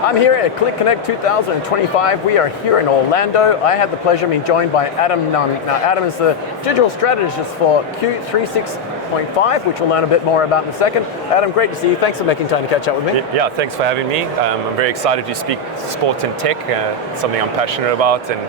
I'm here at QlikConnect 2025. We are here in Orlando. I had the pleasure of being joined by Adam Nunn. Now, Adam is the Digital Strategist for Q36.5, which we'll learn a bit more about in a second. Adam, great to see you. Thanks for making time to catch up with me. Yeah, thanks for having me. I'm very excited to speak sport and tech, something I'm passionate about, and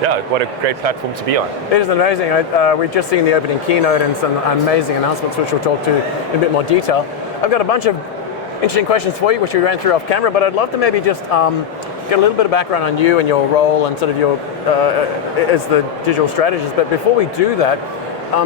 yeah, what a great platform to be on. It is amazing. We've just seen the opening keynote and some amazing announcements, which we'll talk to in a bit more detail. I've got a bunch of interesting questions for you, which we ran through off camera, but I'd love to maybe just get a little bit of background on you and your role and sort of your as the digital strategist. But before we do that,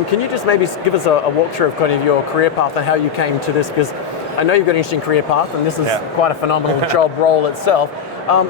can you just maybe give us a walkthrough of kind of your career path and how you came to this? Because I know you've got an interesting career path, and this is quite a phenomenal job role itself.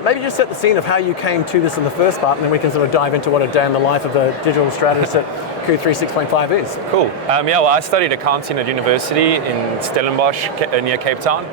Maybe just set the scene of how you came to this in the first part, and then we can sort of dive into what a day in the life of a digital strategist at Q36.5 is. Cool. Well, I studied accounting at university in Stellenbosch near Cape Town,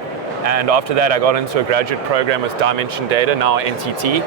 and after that I got into a graduate program with Dimension Data, now NTT,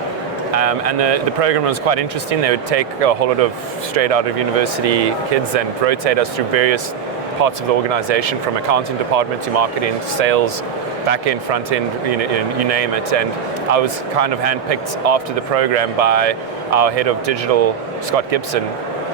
and the program was quite interesting. They would take a whole lot of straight out of university kids and rotate us through various parts of the organization, from accounting department to marketing to sales, back end, front end, you name it. And I was kind of handpicked after the program by our head of digital, Scott Gibson,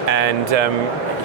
and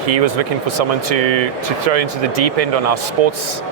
he was looking for someone to throw into the deep end on our sports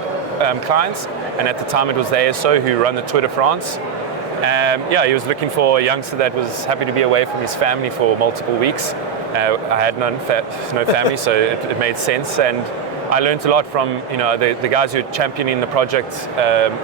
clients. And at the time it was the ASO who run the Tour de France. He was looking for a youngster that was happy to be away from his family for multiple weeks. I had no family, so it made sense. And I learned a lot from the guys who are championing the project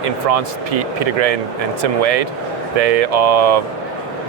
in France, Peter Gray and Tim Wade. They are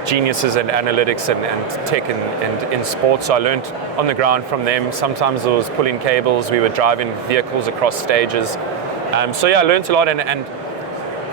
geniuses in analytics and tech and in sports. So I learned on the ground from them. Sometimes it was pulling cables. We were driving vehicles across stages. I learned a lot and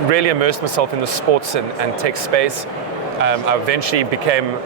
really immersed myself in the sports and tech space. I eventually became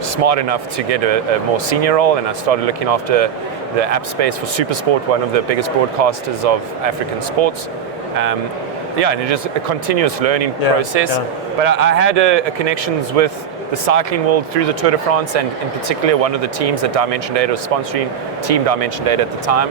smart enough to get a more senior role, and I started looking after the app space for Supersport, one of the biggest broadcasters of African sports. And it's just a continuous learning process. Yeah. But I had connections with the cycling world through the Tour de France, and in particular one of the teams that Dimension Data was sponsoring, Team Dimension Data at the time.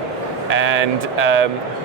And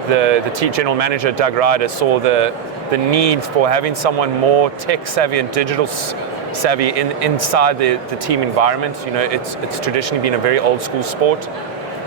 the general manager, Doug Ryder, saw the need for having someone more tech savvy and digital savvy inside the team environment. It's traditionally been a very old school sport.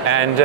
And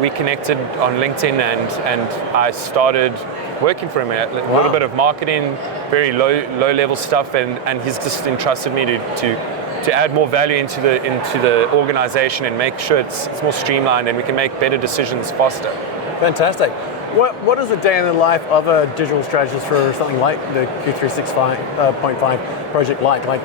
we connected on LinkedIn, and I started working for him. A little bit of marketing, very low level stuff, and he's just entrusted me to add more value into the organization and make sure it's more streamlined and we can make better decisions faster. Fantastic. What is a day in the life of a digital strategist for something like the Q36.5 project like?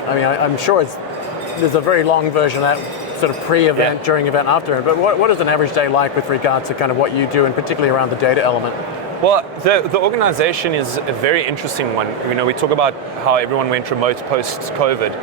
I'm sure there's a very long version of that, sort of pre-event, during event, after. But what is an average day like with regard to kind of what you do, and particularly around the data element? Well, the organization is a very interesting one. We talk about how everyone went remote post-COVID.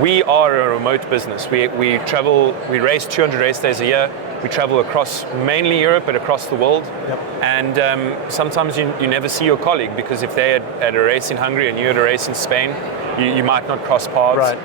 We are a remote business. We travel, we race 200 race days a year. We travel across mainly Europe, but across the world. Yep. And sometimes you never see your colleague, because if they're at a race in Hungary and you're at a race in Spain, you might not cross paths. Right.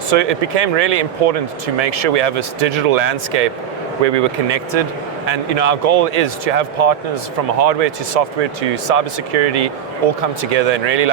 So it became really important to make sure we have this digital landscape where we were connected. And our goal is to have partners from hardware to software to cybersecurity all come together and really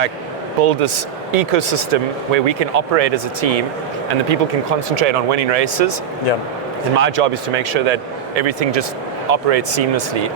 build this ecosystem where we can operate as a team and the people can concentrate on winning races. Yeah. And my job is to make sure that everything just operates seamlessly.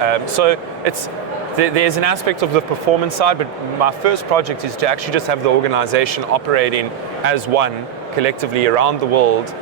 There's an aspect of the performance side, but my first project is to actually just have the organization operating as one collectively around the world,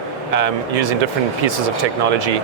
using different pieces of technology.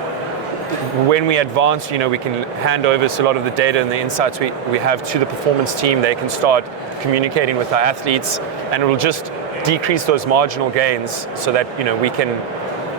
When we advance, we can hand over a lot of the data and the insights we have to the performance team. They can start communicating with our athletes, and it will just decrease those marginal gains so that we can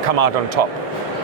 come out on top.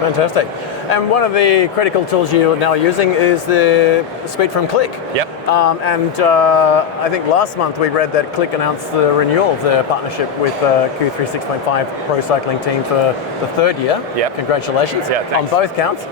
Fantastic. And one of the critical tools you're now using is the suite from Qlik. Yep. I think last month we read that Qlik announced the renewal of their partnership with Q36.5 Pro Cycling Team for the third year. Yep. Congratulations on thanks. both counts.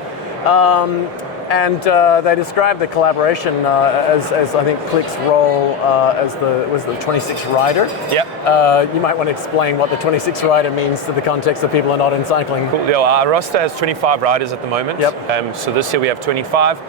And they described the collaboration as I think Qlik's role as the 26th rider. Yep. You might want to explain what the 26th rider means to the context of people who are not in cycling. Cool. Yeah, our roster has 25 riders at the moment. Yep. So this year we have 25,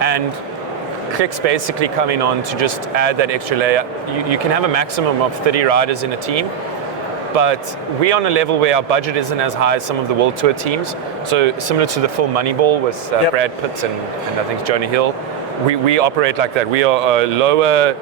and Qlik's basically coming on to just add that extra layer. You can have a maximum of 30 riders in a team, but we're on a level where our budget isn't as high as some of the World Tour teams. So similar to the film Moneyball with Brad Pitt and I think Jonah Hill, we operate like that. We are a lower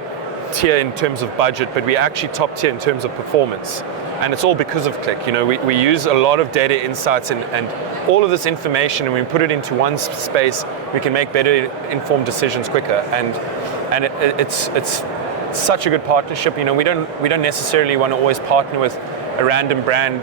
tier in terms of budget, but we're actually top tier in terms of performance. And it's all because of Qlik. You know, we use a lot of data insights and all of this information, and we put it into one space, we can make better informed decisions quicker. And it's such a good partnership. You know, we don't necessarily want to always partner with a random brand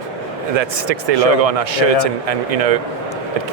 that sticks their logo on our shirts, and you know,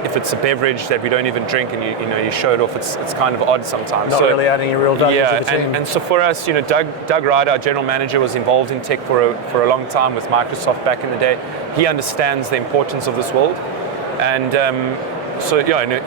if it's a beverage that we don't even drink and you show it off, it's kind of odd sometimes. Not really adding a real value to the team. And so for us, you know, Doug Ryder, our general manager, was involved in tech for a long time with Microsoft back in the day. He understands the importance of this world, and so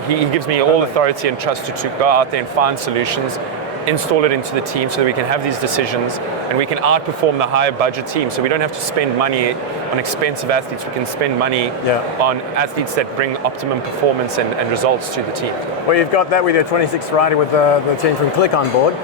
he gives me all authority and trust to go out there and find solutions, install it into the team so that we can have these decisions and we can outperform the higher budget team. So we don't have to spend money on expensive athletes. We can spend money on athletes that bring optimum performance and results to the team. Well, you've got that with your 26th rider with the team from Qlik on board.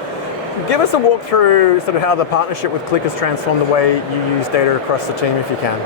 Give us a walk through sort of how the partnership with Qlik has transformed the way you use data across the team, if you can.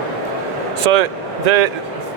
So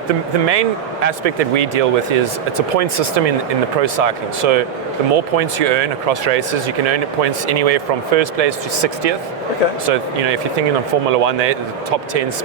the main aspect that we deal with is it's a point system in the pro cycling. So the more points you earn across races, you can earn points anywhere from first place to 60th. Okay. So you know, if you're thinking on Formula One, the top 10s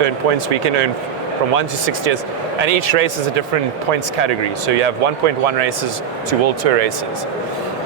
earn points. We can earn from 1 to 60th, and each race is a different points category. So you have 1.1 races to World Tour races.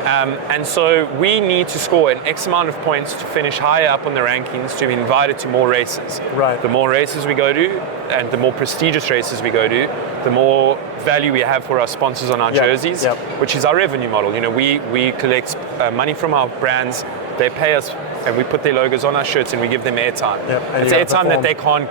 And so we need to score an X amount of points to finish higher up on the rankings to be invited to more races. Right. The more races we go to, and the more prestigious races we go to, the more value we have for our sponsors on our jerseys, which is our revenue model. You know, we collect money from our brands, they pay us, and we put their logos on our shirts, and we give them airtime. It's airtime that they can't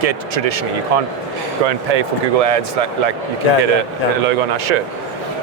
get traditionally. You can't go and pay for Google ads like you can get a logo on our shirt.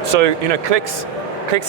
So, you know, Qlik's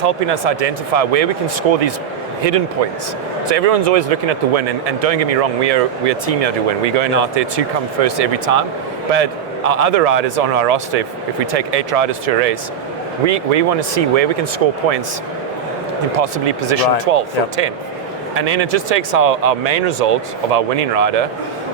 helping us identify where we can score these hidden points. So everyone's always looking at the win, and don't get me wrong, we're a team here to win. We're going out there to come first every time. But our other riders on our roster, if we take 8 riders to a race, we want to see where we can score points in possibly position 12th or 10th. And then it just takes our main result of our winning rider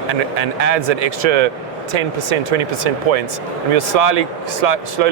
and adds an extra 10%, 20% points, and we'll slowly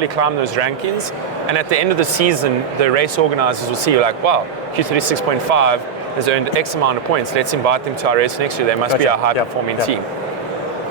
climb those rankings. And at the end of the season, the race organizers will see, like, wow, Q36.5 has earned X amount of points. Let's invite them to our race next year. They must be our high-performing team.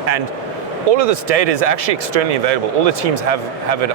And all of this data is actually externally available. All the teams have it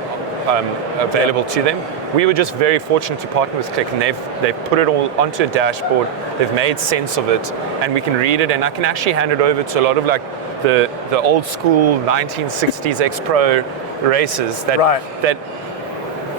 available to them. We were just very fortunate to partner with Qlik, and they've put it all onto a dashboard. They've made sense of it, and we can read it, and I can actually hand it over to a lot of like the old school 1960s X-Pro races that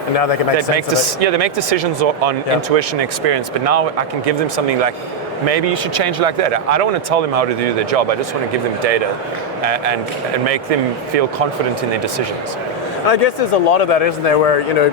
and now they can make sense of it. Yeah, they make decisions on intuition and experience, but now I can give them something like, maybe you should change it like that. I don't want to tell them how to do their job. I just want to give them data and make them feel confident in their decisions. And I guess there's a lot of that, isn't there, where, you know,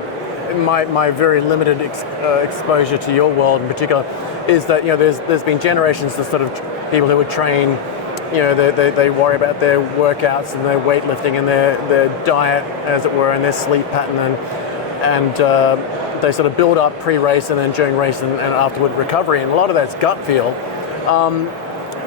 my very limited exposure to your world in particular is that, you know, there's been generations of sort of people who would train, you know, they worry about their workouts and their weightlifting and their diet, as it were, and their sleep pattern, and they sort of build up pre-race and then during race and afterward recovery, and a lot of that's gut feel.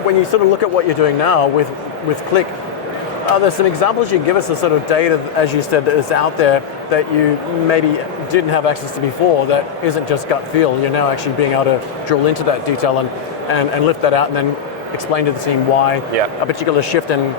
When you sort of look at what you're doing now with Qlik, are there some examples you can give us of sort of data, as you said, that is out there that you maybe didn't have access to before, that isn't just gut feel? You're now actually being able to drill into that detail and lift that out and then explain to the team why a particular shift in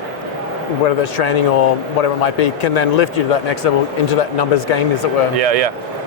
whether that's training or whatever it might be can then lift you to that next level, into that numbers game, as it were.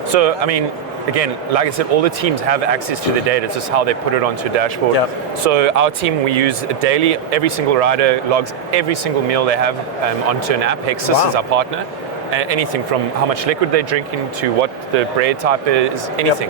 So, I mean, again, like I said, all the teams have access to the data. It's just how they put it onto a dashboard. So our team, we use daily, every single rider logs every single meal they have onto an app. Hexus is our partner. Anything from how much liquid they're drinking to what the bread type is, anything.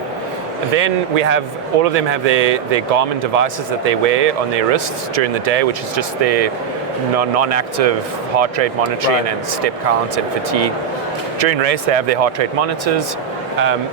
Then we have, all of them have their Garmin devices that they wear on their wrists during the day, which is just their non-active heart rate monitoring and step count and fatigue. During race, they have their heart rate monitors.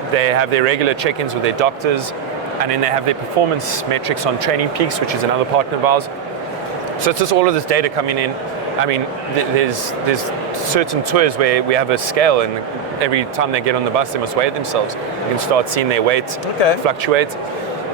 They have their regular check-ins with their doctors, and then they have their performance metrics on Training Peaks, which is another partner of ours. So it's just all of this data coming in. I mean, there's certain tours where we have a scale, and every time they get on the bus, they must weigh themselves. You can start seeing their weight fluctuate.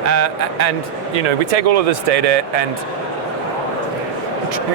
And, you know, we take all of this data and,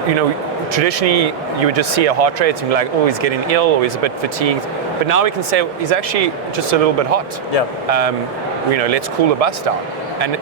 you know, traditionally you would just see a heart rate and be like, oh, he's getting ill or he's a bit fatigued. But now we can say he's actually just a little bit hot. Yeah. You know, let's cool the bus down. And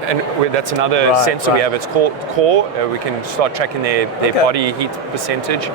that's another sensor we have. It's called Core. We can start tracking their body heat percentage.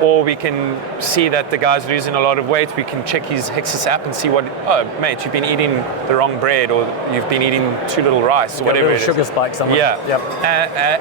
Or we can see that the guy's losing a lot of weight. We can check his Hexus app and see oh, mate, you've been eating the wrong bread, or you've been eating too little rice, or whatever it is. Sugar spike somewhere. Yeah. Yep.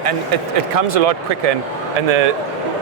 And it comes a lot quicker. And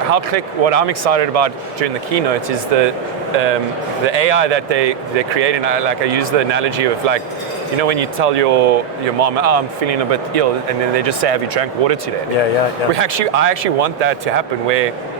how Qlik, what I'm excited about during the keynote is the AI that they're creating. I use the analogy of, like, you know, when you tell your mom, oh, I'm feeling a bit ill, and then they just say, have you drank water today? Yeah. I actually want that to happen, where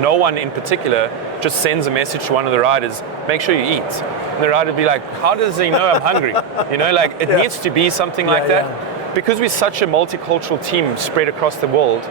no one in particular just sends a message to one of the riders, make sure you eat. And the rider would be like, how does he know I'm hungry? You know, like, it needs to be something like that. Yeah. Because we're such a multicultural team spread across the world,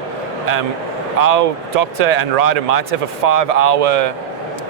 our doctor and rider might have a 5-hour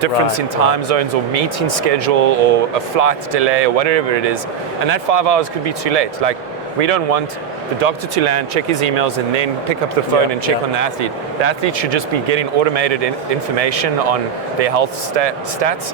difference in time zones, or meeting schedule, or a flight delay, or whatever it is. And that 5 hours could be too late. Like, we don't want the doctor to land, check his emails, and then pick up the phone and check on the athlete. The athlete should just be getting automated information on their health stats.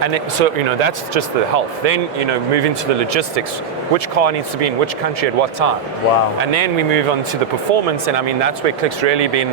And so, you know, that's just the health. Then, you know, move into the logistics. Which car needs to be in which country at what time? Wow. And then we move on to the performance. And I mean, that's where Qlik's really been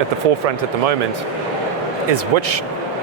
at the forefront at the moment, is which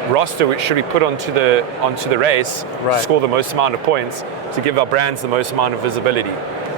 roster should we put onto the race to score the most amount of points, to give our brands the most amount of visibility.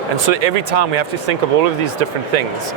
And so every time we have to think of all of these different things.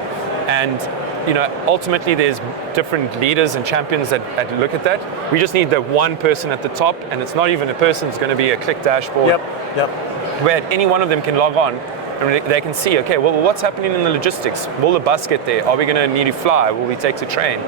And, you know, ultimately there's different leaders and champions that look at that. We just need the one person at the top, and it's not even a person, it's going to be a Qlik dashboard. Yep. Where any one of them can log on and they can see, okay, well, what's happening in the logistics? Will the bus get there? Are we going to need to fly? Will we take the train?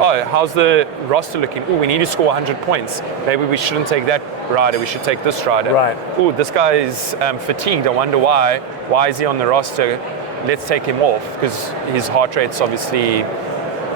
Oh, how's the roster looking? Oh, we need to score 100 points. Maybe we shouldn't take that rider, we should take this rider. Right. Oh, this guy is fatigued, I wonder why. Why is he on the roster? Let's take him off, because his heart rate's obviously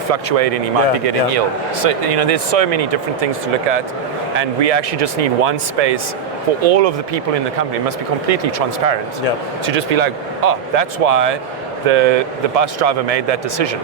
fluctuating, he might be getting ill. So, you know, there's so many different things to look at, and we actually just need one space for all of the people in the company. It must be completely transparent to just be like, oh, that's why the bus driver made that decision.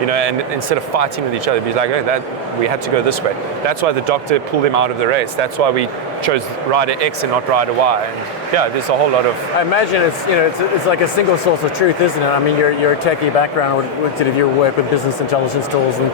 You know, and instead of fighting with each other, be like, oh, we had to go this way. That's why the doctor pulled him out of the race. That's why we chose rider X and not rider Y. And yeah, there's a whole lot of. I imagine it's like a single source of truth, isn't it? I mean, your techie background, did your work with business intelligence tools and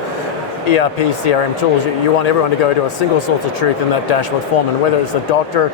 ERP, CRM tools, you want everyone to go to a single source of truth in that dashboard form, and whether it's the doctor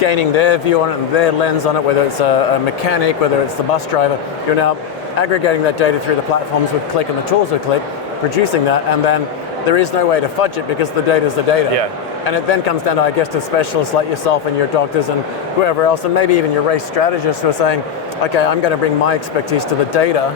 gaining their view on it and their lens on it, whether it's a mechanic, whether it's the bus driver, you're now aggregating that data through the platforms with Qlik and the tools with Qlik, producing that, and then there is no way to fudge it because the data is the data. Yeah. And it then comes down to, I guess, to specialists like yourself and your doctors and whoever else, and maybe even your race strategists who are saying, okay, I'm going to bring my expertise to the data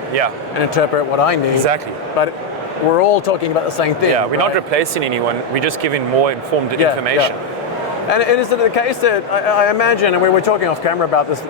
and interpret what I need. Exactly. But we're all talking about the same thing. Yeah, we're not replacing anyone, we're just giving more informed information. Yeah. And is it the case that, I imagine, and we were talking off camera about this,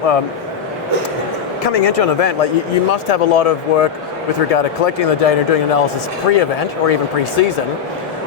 coming into an event, like you must have a lot of work with regard to collecting the data, doing analysis pre-event or even pre-season,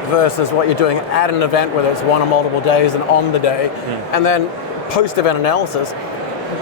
versus what you're doing at an event, whether it's one or multiple days and on the day, and then post-event analysis.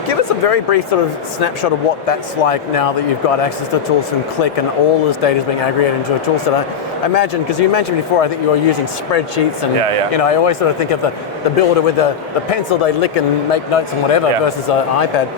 Give us a very brief sort of snapshot of what that's like now that you've got access to tools from Qlik and all this data is being aggregated into a tool set. I imagine, because you mentioned before, I think you were using spreadsheets and you know, I always sort of think of the builder with the pencil they lick and make notes and whatever versus an iPad.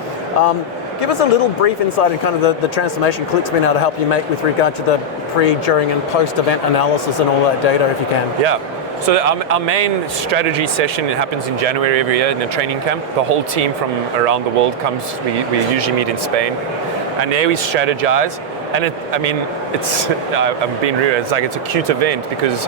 Give us a little brief insight in kind of the transformation Qlik's been able to help you make with regard to the pre, during and post-event analysis and all that data, if you can. Yeah. So our main strategy session, it happens in January every year in a training camp. The whole team from around the world comes. We usually meet in Spain, and there we strategize. And I'm being real, it's like it's a cute event, because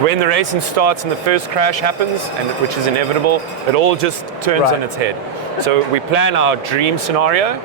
when the racing starts and the first crash happens, and which is inevitable, it all just turns on its head. So we plan our dream scenario,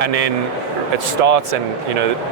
and then it starts, and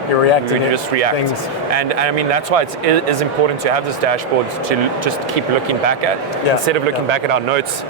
you're reacting. We just react. Things. And I mean, that's why it is important to have this dashboard to just keep looking back at, instead of looking back at our notes,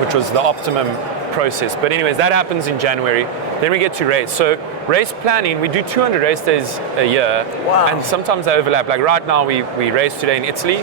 which was the optimum process. But anyways, that happens in January. Then we get to race. So race planning, we do 200 race days a year. Wow. And sometimes they overlap. Like right now, we raced today in Italy.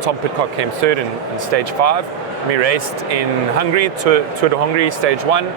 Tom Pidcock came third in stage 5. We raced in Hungary, Tour de Hungary, stage 1.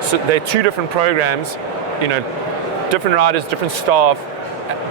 So they're 2 different programs, different riders, different staff,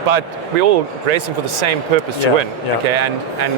but we're all racing for the same purpose to win. Yeah. Okay, and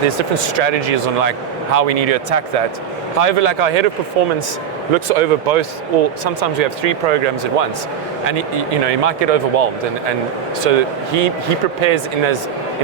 there's different strategies on like how we need to attack that. However, like our head of performance looks over both, or sometimes we have 3 programs at once, and he might get overwhelmed, and so he prepares in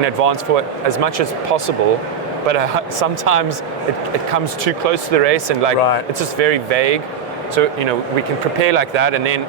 advance for as much as possible, but sometimes it comes too close to the race and it's just very vague. So we can prepare like that, and then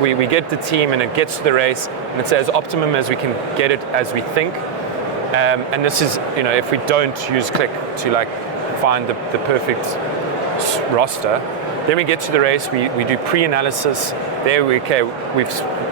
we get the team and it gets to the race and it's as optimum as we can get it as we think. And this is, if we don't use Qlik to like find the perfect roster, then we get to the race, we do pre-analysis. There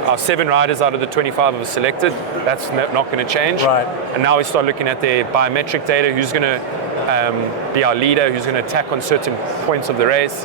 our 7 riders out of the 25 are selected. That's not going to change. Right. And now we start looking at their biometric data, who's going to be our leader, who's going to attack on certain points of the race.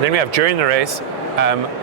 Then we have during the race,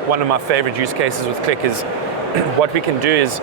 one of my favorite use cases with Qlik is what we can do is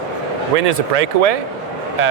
when there's a breakaway,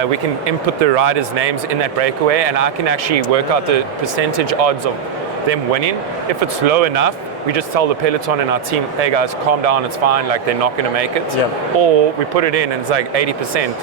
we can input the riders' names in that breakaway, and I can actually work out the percentage odds of them winning. If it's low enough, we just tell the peloton and our team, hey guys, calm down, it's fine, like they're not going to make it. Yeah. Or we put it in and it's like 80%.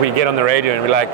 We get on the radio and we're like,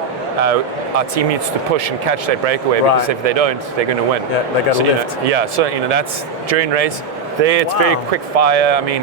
our team needs to push and catch that breakaway because if they don't, they're going to win. Yeah, they got to lift. So that's during race. There, it's very quick fire. I mean,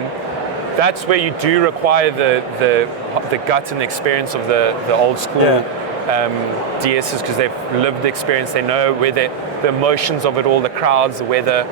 that's where you do require the guts and the experience of the old school DSs, because they've lived the experience. They know where the emotions of it all, the crowds, the weather.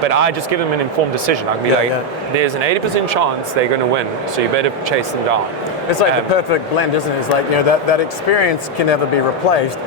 But I just give them an informed decision. I can be there's an 80% chance they're going to win, so you better chase them down. It's like the perfect blend, isn't it? It's like, that experience can never be replaced,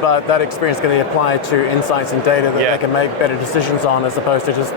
but that experience can be applied to insights and data that they can make better decisions on, as opposed to just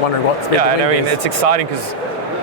wondering what's been and I mean, it's exciting because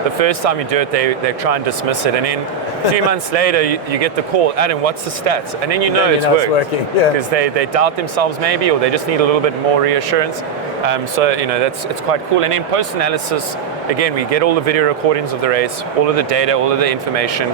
the first time you do it, they try and dismiss it, and then 2 months later, you get the call, Adam, what's the stats? And then it's working. Because they doubt themselves maybe, or they just need a little bit more reassurance. It's quite cool. And in post-analysis, again, we get all the video recordings of the race, all of the data, all of the information.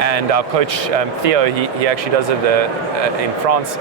And our coach, Theo, he actually does it in France.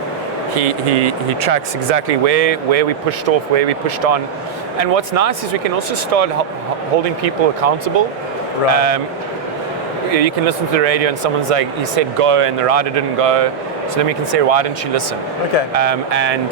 He tracks exactly where we pushed off, where we pushed on. And what's nice is we can also start holding people accountable. Right. You can listen to the radio and someone's like, he said go and the rider didn't go. So then we can say, why didn't you listen? Okay. And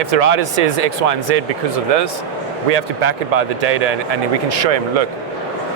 if the rider says X, Y, and Z because of this, we have to back it by the data, and we can show him, look,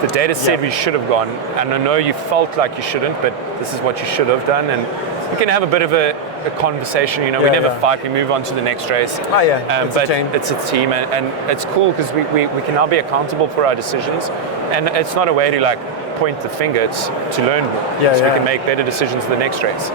the data said we should have gone, and I know you felt like you shouldn't, but this is what you should have done. And we can have a bit of a conversation, we never fight, we move on to the next race. Oh yeah, but it's a team, and it's cool because we can now be accountable for our decisions, and it's not a way to like point the finger, it's to learn more. We can make better decisions the next race.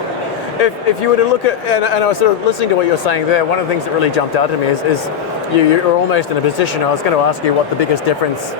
If you were to look at, and I was sort of listening to what you were saying there, one of the things that really jumped out to me is you're almost in a position, I was going to ask you what the biggest difference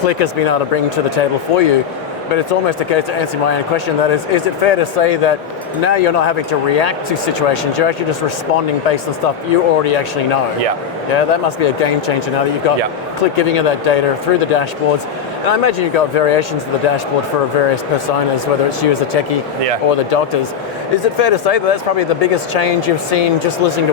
Qlik has been able to bring to the table for you, but it's almost a case to answer my own question, that is it fair to say that now you're not having to react to situations, you're actually just responding based on stuff you already actually know? Yeah, that must be a game changer now that you've got Qlik giving you that data through the dashboards. And I imagine you've got variations of the dashboard for various personas, whether it's you as a techie or the doctors. Is it fair to say that that's probably the biggest change you've seen just listening to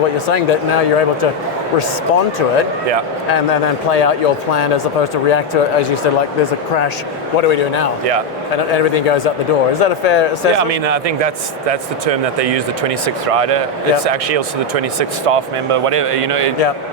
what you're saying, that now you're able to respond to it and then play out your plan as opposed to react to it, as you said, like there's a crash, what do we do now? And everything goes out the door. Is that a fair assessment? Yeah, I mean, I think that's the term that they use, the 26th rider. It's actually also the 26th staff member, whatever,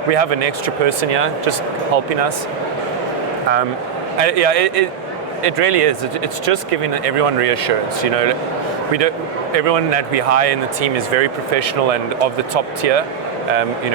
we have an extra person here just helping us. It really is. It's just giving everyone reassurance. Everyone that we hire in the team is very professional and of the top tier.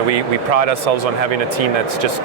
We pride ourselves on having a team that's just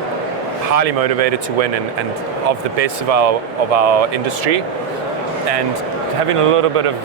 highly motivated to win and of the best of our industry, and having a little bit of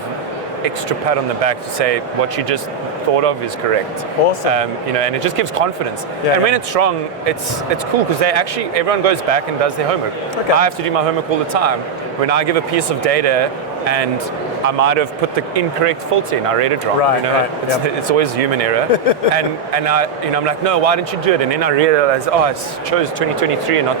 extra pat on the back to say what you just thought of is correct. Awesome. And it just gives confidence. When it's wrong, it's cool because everyone goes back and does their homework. I have to do my homework all the time. When I give a piece of data and I might have put the incorrect filter in. I read it wrong. Right, you know, right, it's always human error. and I, I'm like, no, why didn't you do it? And then I realized, I chose 2023 and not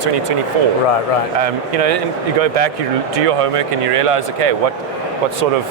2024. Right, right. And you go back, you do your homework, and you realize, okay, what sort of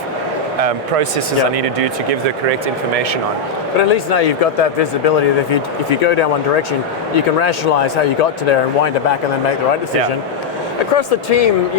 processes I need to do to give the correct information on. But at least now you've got that visibility that if you go down one direction, you can rationalize how you got to there and wind it back and then make the right decision. Yeah. Across the team,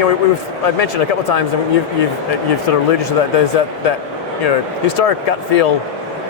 I've mentioned a couple of times, and you've sort of alluded to that. There's that historic gut feel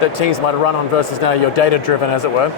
that teams might run on versus now you're data driven, as it were.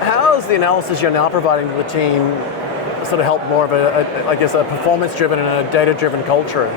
How is the analysis you're now providing to the team sort of help more of a performance driven and a data driven culture?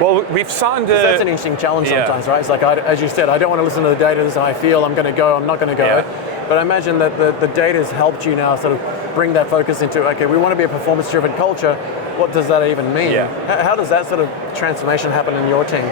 Well, we've signed that's an interesting challenge sometimes, right? It's like, as you said, I don't want to listen to the data, this is how I feel, I'm going to go, I'm not going to go. Yeah. But I imagine that the data has helped you now sort of bring that focus into, okay, we want to be a performance-driven culture. What does that even mean? Yeah. How does that sort of transformation happen in your team?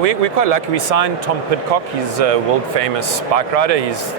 We're quite lucky. We signed Tom Pidcock. He's a world-famous bike rider. He's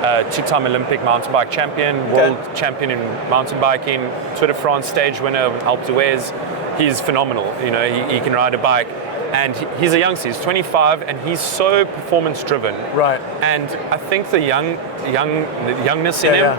a two-time Olympic mountain bike champion, world champion in mountain biking, Tour de France stage winner, Alpe d'Huez. He's phenomenal. He can ride a bike, and he's a youngster. He's 25, and he's so performance driven. Right. And I think the youngness in him,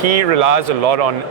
he relies a lot on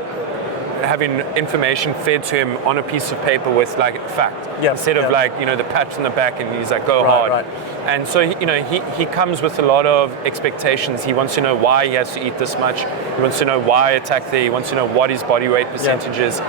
having information fed to him on a piece of paper with like fact, instead of like the pat on the back, and he's like go hard. Right. And so he comes with a lot of expectations. He wants to know why he has to eat this much. He wants to know why attack there. He wants to know what his body weight percentage is,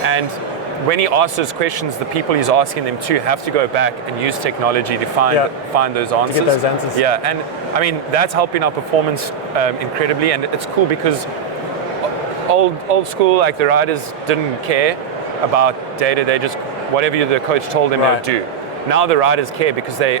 and when he asks those questions, the people he's asking them to have to go back and use technology to find those answers. To get those answers. Yeah, and I mean that's helping our performance incredibly, and it's cool because old school, like the riders didn't care about data. They just whatever the coach told them they would do. Now the riders care because they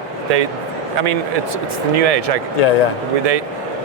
I mean it's the new age. Like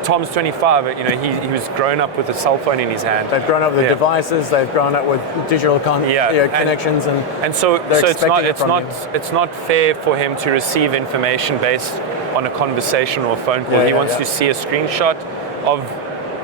Tom's 25, he was grown up with a cell phone in his hand. They've grown up with devices, they've grown up with digital connections, and so it's not fair for him to receive information based on a conversation or a phone call. He wants to see a screenshot of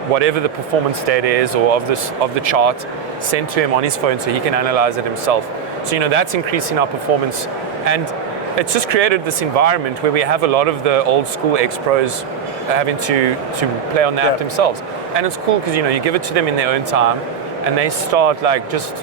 whatever the performance data is or of the chart sent to him on his phone so he can analyze it himself. So that's increasing our performance, and it's just created this environment where we have a lot of the old school ex-pros having to play on the app themselves, and it's cool because you give it to them in their own time, and they start like just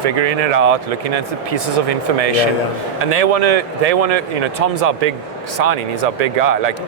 figuring it out, looking at the pieces of information, and they want to. Tom's our big signing; he's our big guy. Like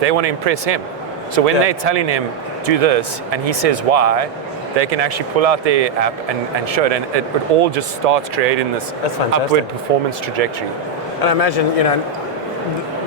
they want to impress him. So when they're telling him do this, and he says why, they can actually pull out their app and show it, and it all just starts creating this upward performance trajectory. And I imagine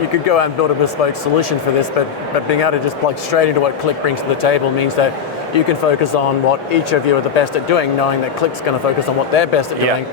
you could go out and build a bespoke solution for this, but being able to just plug straight into what Qlik brings to the table means that you can focus on what each of you are the best at doing, knowing that Qlik's going to focus on what they're best at doing,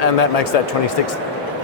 and that makes that 26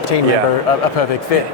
team member a perfect fit.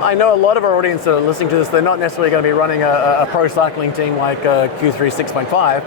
I know a lot of our audience that are listening to this, they're not necessarily going to be running a pro cycling team like Q36.5,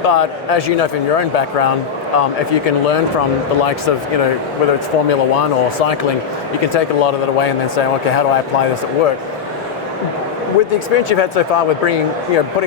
but as you know from your own background, if you can learn from the likes of, whether it's Formula One or cycling, you can take a lot of that away and then say, okay, how do I apply this at work? With the experience you've had so far with putting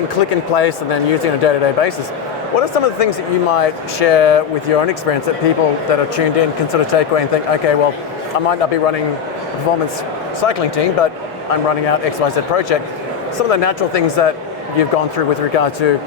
Qlik in place and then using it on a day-to-day basis, what are some of the things that you might share with your own experience that people that are tuned in can sort of take away and think, okay, well, I might not be running a performance cycling team, but I'm running out XYZ project. Some of the natural things that you've gone through with regard to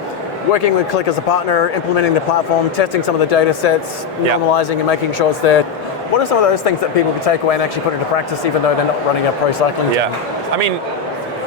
working with Qlik as a partner, implementing the platform, testing some of the data sets, normalizing and making sure it's there. What are some of those things that people can take away and actually put into practice even though they're not running a pro cycling team? Yeah, I mean,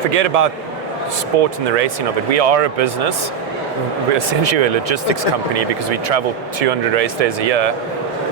forget about sport and the racing of it. We are a business. We're essentially a logistics company because we travel 200 race days a year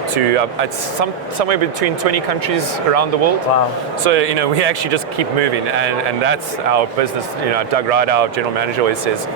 to somewhere between 20 countries around the world. Wow. So, we actually just keep moving, and that's our business. Doug Ryder, our general manager, always says.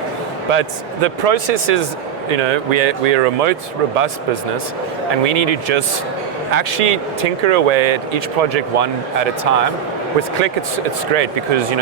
But the process is, we're a remote, robust business, and we need to just actually tinker away at each project one at a time. With Qlik, it's great because they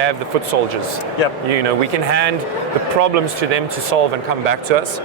have the foot soldiers. Yep. We can hand the problems to them to solve and come back to us.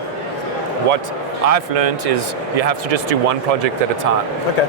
What I've learned is you have to just do one project at a time. Okay.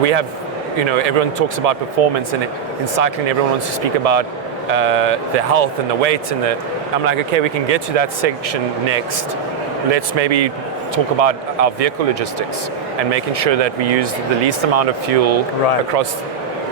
We have, everyone talks about performance, and in cycling, everyone wants to speak about the health and the weight I'm like, okay, we can get to that section next. Let's maybe talk about our vehicle logistics and making sure that we use the least amount of fuel across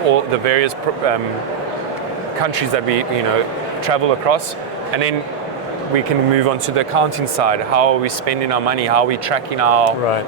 all the various countries that we travel across, and then we can move on to the accounting side. How are we spending our money? How are we tracking our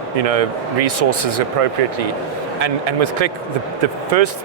resources appropriately? And with Qlik, the first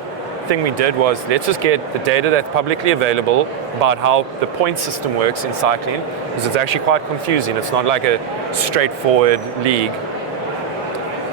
thing we did was, let's just get the data that's publicly available about how the point system works in cycling, because it's actually quite confusing. It's not like a straightforward league.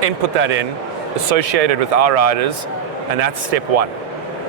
Input that in, associated with our riders, and that's step one.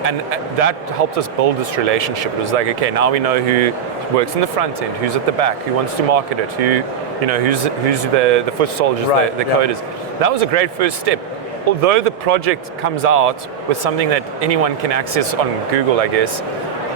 And that helped us build this relationship. It was like, okay, now we know who works in the front end, who's at the back, who wants to market it, who's the foot soldiers, the coders. That was a great first step. Although the project comes out with something that anyone can access on Google, I guess,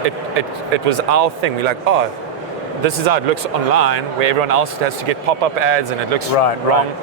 it was our thing. We're like, oh, this is how it looks online, where everyone else has to get pop-up ads and it looks wrong.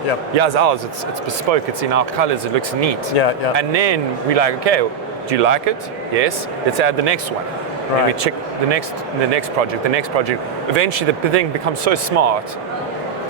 Yeah, it's ours. It's bespoke. It's in our colors. It looks neat. And then we're like, okay, do you like it? Yes. Let's add the next one. And we check the next project. Eventually, the thing becomes so smart,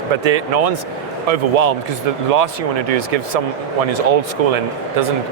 but no one's overwhelmed, because the last thing you want to do is give someone who's old school and doesn't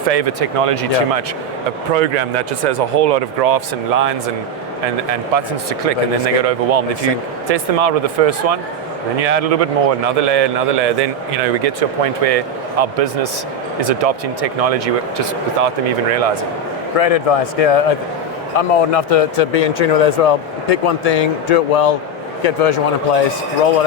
favor technology too much a program that just has a whole lot of graphs and lines and buttons to click, and then they get overwhelmed. If you test them out with the first one, then you add a little bit more, another layer, then we get to a point where our business is adopting technology just without them even realizing. Great advice. I'm old enough to be in tune with it as well. Pick one thing, do it well, get version 1 in place, roll it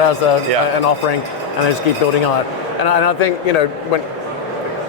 as an offering, and then just keep building on it. And I think, when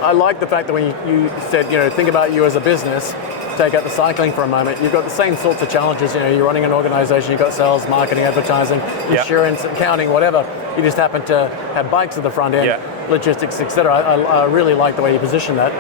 I like the fact that when you said, think about you as a business, take out the cycling for a moment, you've got the same sorts of challenges. You're running an organization, you've got sales, marketing, advertising, insurance, accounting, whatever. You just happen to have bikes at the front end, logistics, etc. I really like the way you position that.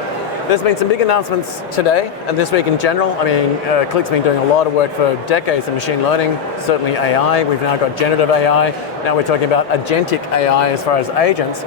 There's been some big announcements today and this week in general. I mean, Qlik's been doing a lot of work for decades in machine learning, certainly AI. We've now got generative AI. Now we're talking about agentic AI as far as agents.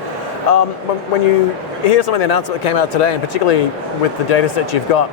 When you hear some of the announcements that came out today, and particularly with the data set you've got,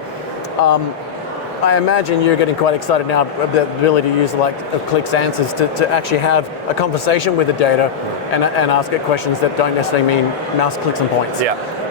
I imagine you're getting quite excited now about the ability to use the like of Qlik's answers to actually have a conversation with the data and ask it questions that don't necessarily mean mouse clicks and points.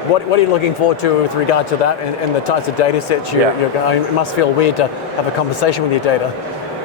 What are you looking forward to with regard to that and the types of data sets you're going? It must feel weird to have a conversation with your data.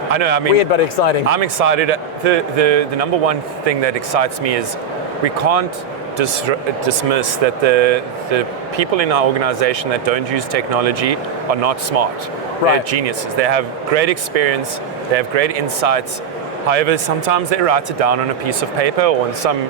I know, I mean, weird but exciting. I'm excited. The number one thing that excites me is we can't dismiss that the people in our organization that don't use technology are not smart. They're geniuses. They have great experience. They have great insights. However, sometimes they write it down on a piece of paper or in some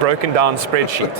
broken down spreadsheet.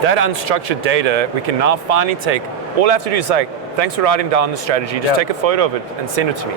That unstructured data, we can now finally take. All I have to do is like, thanks for writing down the strategy, just take a photo of it and send it to me.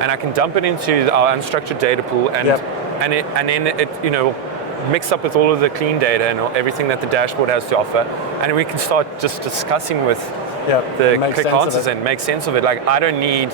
And I can dump it into our unstructured data pool and then it will mix up with all of the clean data and everything that the dashboard has to offer. And we can start just discussing with the Qlik answers and make sense of it. Like, I don't need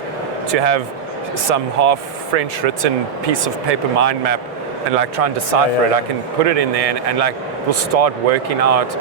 to have some half French written piece of paper mind map and like try and decipher it. I can put it in there and like we'll start working out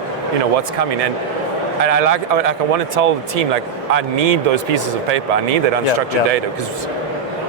what's coming. And I want to tell the team, like, I need those pieces of paper. I need that unstructured data, because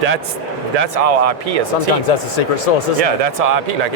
that's our IP as a team. Sometimes that's a secret source, isn't it? Yeah, that's our IP. Like,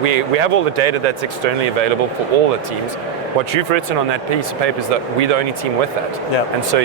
we have all the data that's externally available for all the teams. What you've written on that piece of paper is that we're the only team with that. And so,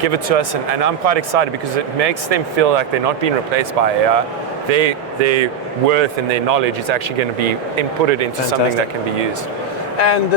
give it to us. And I'm quite excited because it makes them feel like they're not being replaced by AI. Their worth and their knowledge is actually going to be inputted into something that can be used. And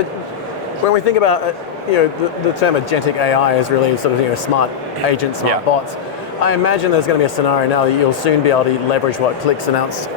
when we think about the term agentic AI is really sort of smart agents, smart bots. I imagine there's going to be a scenario now that you'll soon be able to leverage what Qlik's announced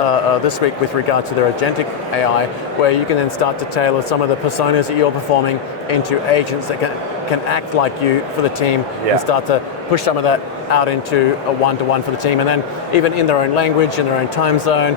this week with regard to their agentic AI, where you can then start to tailor some of the personas that you're performing into agents that can act like you for the team and start to push some of that out into a one-to-one for the team, and then even in their own language, in their own time zone,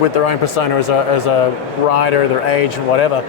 with their own persona as a rider, their age, whatever.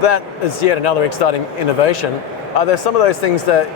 That is yet another exciting innovation. Are there some of those things that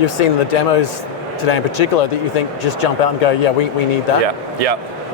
you've seen in the demos today in particular that you think just jump out and go, we need that?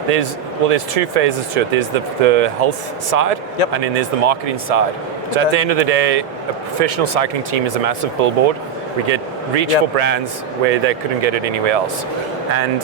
There's two phases to it. There's the health side, and then there's the marketing side. So at the end of the day, a professional cycling team is a massive billboard. We get reach for brands where they couldn't get it anywhere else. And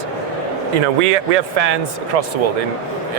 we have fans across the world, in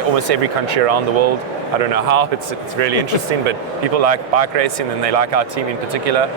almost every country around the world. I don't know how. It's really interesting, but people like bike racing and they like our team in particular.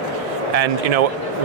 And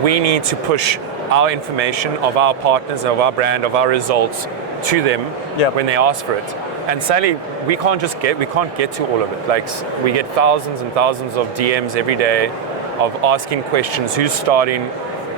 we need to push our information of our partners, of our brand, of our results to them when they ask for it. And sadly, we can't get to all of it. Like, we get thousands and thousands of DMs every day of asking questions. Who's starting?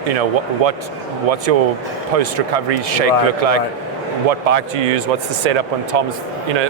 What's your post-recovery shake look like? Right. What bike do you use? What's the setup on Tom's?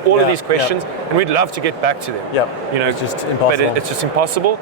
All of these questions, and we'd love to get back to them. It's just impossible. But it's just impossible.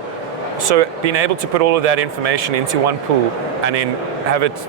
So being able to put all of that information into one pool and then have it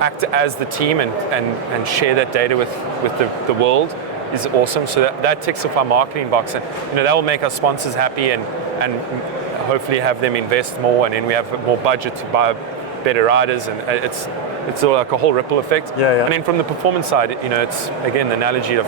act as the team and share that data with the world is awesome. So that ticks off our marketing box, and that will make our sponsors happy and hopefully have them invest more, and then we have more budget to buy better riders, and it's all like a whole ripple effect. And then from the performance side, it's again the analogy of,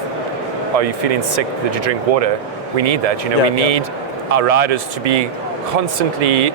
are you feeling sick? Did you drink water? We need that. We need our riders to be constantly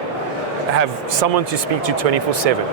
have someone to speak to 24/7.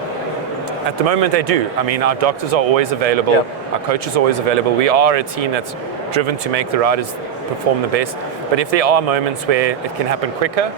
At the moment they do. I mean, our doctors are always available, our coaches are always available. We are a team that's driven to make the riders perform the best. But if there are moments where it can happen quicker,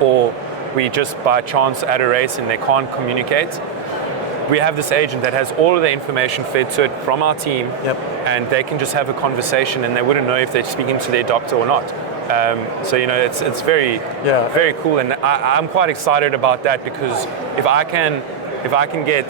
or we just by chance at a race and they can't communicate, we have this agent that has all of the information fed to it from our team, and they can just have a conversation and they wouldn't know if they're speaking to their doctor or not. So it's very very cool, and I'm quite excited about that, because if I can get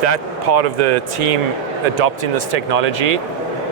that part of the team adopting this technology,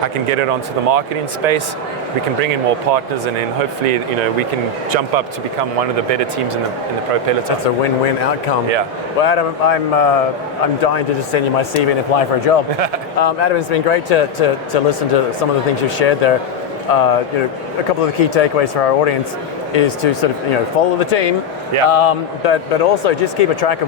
I can get it onto the marketing space. We can bring in more partners, and then hopefully we can jump up to become one of the better teams in the pro peloton. That's a win-win outcome. Well, Adam, I'm dying to just send you my CV and apply for a job. Adam, it's been great to listen to some of the things you've shared there. A couple of the key takeaways for our audience is to sort of follow the team, but also just keep a track of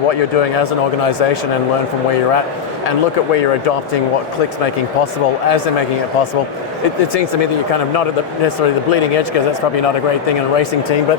what you're doing as an organization and learn from where you're at, and look at where you're adopting what Qlik's making possible as they're making it possible. It seems to me that you're kind of not at necessarily the bleeding edge, because that's probably not a great thing in a racing team, but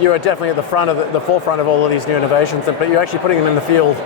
you are definitely at the front of the forefront of all of these new innovations, but you're actually putting them in the field.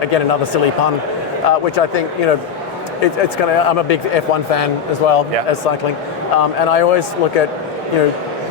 Again, another silly pun, which I think it's kind of, I'm a big F1 fan as well as cycling, and I always look at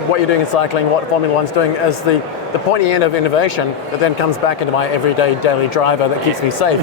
what you're doing in cycling, what Formula One's doing, as the pointy end of innovation that then comes back into my everyday daily driver that keeps me safe.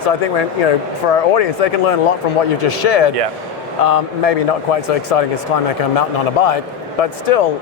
So I think for our audience, they can learn a lot from what you've just shared. Maybe not quite so exciting as climbing a mountain on a bike, but still,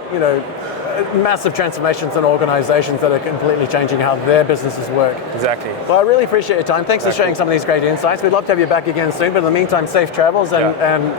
massive transformations in organizations that are completely changing how their businesses work. Exactly. Well, I really appreciate your time. Thanks for sharing some of these great insights. We'd love to have you back again soon, but in the meantime, safe travels, and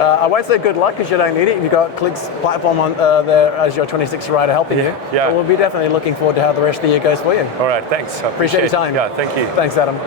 I won't say good luck, because you don't need it. You've got Qlik's platform on there as your 26 rider helping you. But we'll be definitely looking forward to how the rest of the year goes for you. All right, thanks. Appreciate your time. Thank you. Thanks, Adam.